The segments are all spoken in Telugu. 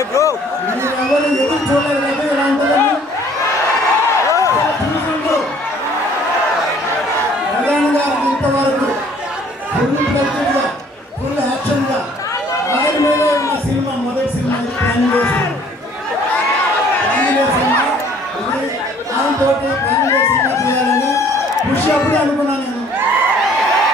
ఎవరు ఎదురు చూడలేదు కదా ఇలా ఉంటుందని చూసుకుంటూ కళ్యాణ్ గారు ఇంతవరకు ఫుల్ ప్రెజెంట్గా ఫుల్ యాక్షన్గా ఆయన మీద ఉన్న సినిమా మొదటి సినిమా ఫ్యామిలీ సినిమా దాంతో ఫ్యామిలీ సినిమా చేయాలని ఖుషి అప్పుడే అనుకున్నాను నేను.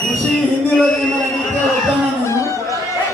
ఖుషి హిందీలో ఏమని వద్దాను నేను.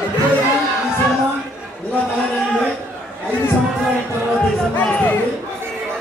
ఎప్పుడైనా ఈ సినిమా ఇలా తయారైంది 5 సంవత్సరాల తర్వాత ఈ సినిమా వస్తుంది.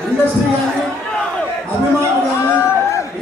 ఇండస్ట్రీ కానీ అభిమానులు కానీ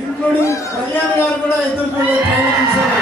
ఇంక్లూడింగ్ కళ్యాణ్ గారు కూడా ఎదురు ట్రైలర్ చూశారు.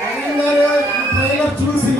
కళ్యాణ్ గారు ట్రైలర్ చూసి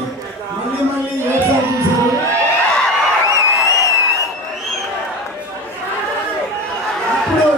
మళ్ళీ ఏసారి చూశారు.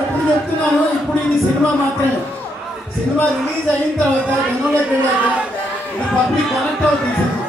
ఇప్పుడు చెప్తున్నాను, ఇప్పుడు ఇది సినిమా మాత్రమే. సినిమా రిలీజ్ అయిన తర్వాత జనంలోకి వెళ్ళాక ఇది పబ్లిక్ కనెక్ట్ అవుతుంది. సినిమా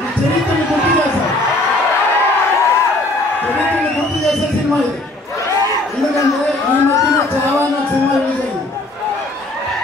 ఇది చరిత్రను గుర్తు చేశారు. చరిత్రను గుర్తు చేసే సినిమా ఇది. ఎందుకంటే ఈ మధ్యన చాలా సినిమా రిలీజ్ అయింది.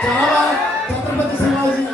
చాలా ఛత్రపతి శివాజీ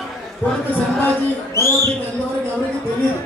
కొడుకు సంభాజీ బయోపిక్ ఎంతవరకు ఎవరికి తెలియదు.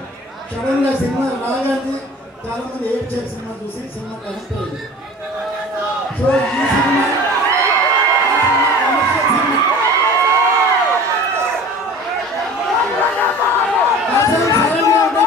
సడన్ గా సినిమా రాగానే చాలా మంది ఏడ్చారు సినిమా చూసి. సినిమా కనెక్ట్ అయింది. సో ఈ సినిమా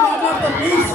మాట్లాడతా ప్లీజ్.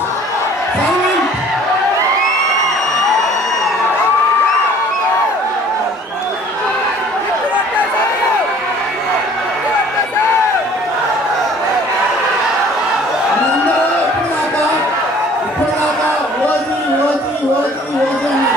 ఇప్పుడు దాకా ఓజీ ఓజీ ఓజీ ఓజీ అని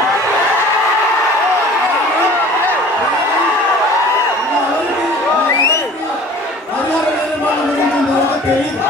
తెలియదు.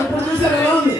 ఇప్పుడు చూసారు ఎలా ఉంది.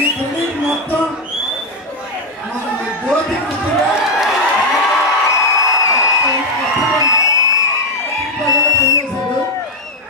ఈ క్రెడిట్ మొత్తం జ్యోతి కృష్ణగా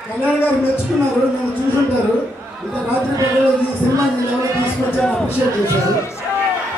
కళ్యాణ్ గారు మెచ్చుకున్నారు. నన్ను చూసుంటారు. ఇంత రాత్రి ప్రజలు ఈ సినిమాని ఎవరో తీసుకొచ్చారని అప్రిషియేట్ చేశారు.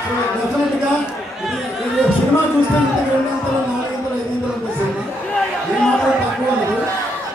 సో డెఫినెట్గా ఇది సినిమా చూస్తే ఇంతకు 2 గంటలు 4 గంటలు 5 గంటలు ఉంటుంది సినిమా. ఇది మాత్రం తక్కువ ఉండదు.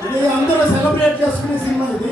ఇది అందరూ సెలబ్రేట్ చేసుకునే సినిమా. ఇది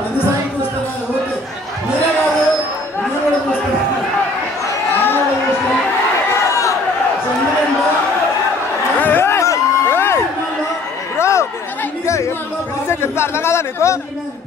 10 సార్లు చూస్తారా? ఓకే, మీరే కాదు నేను కూడా చూస్తాను.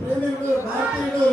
ప్రేమికుడు భారతీయుడు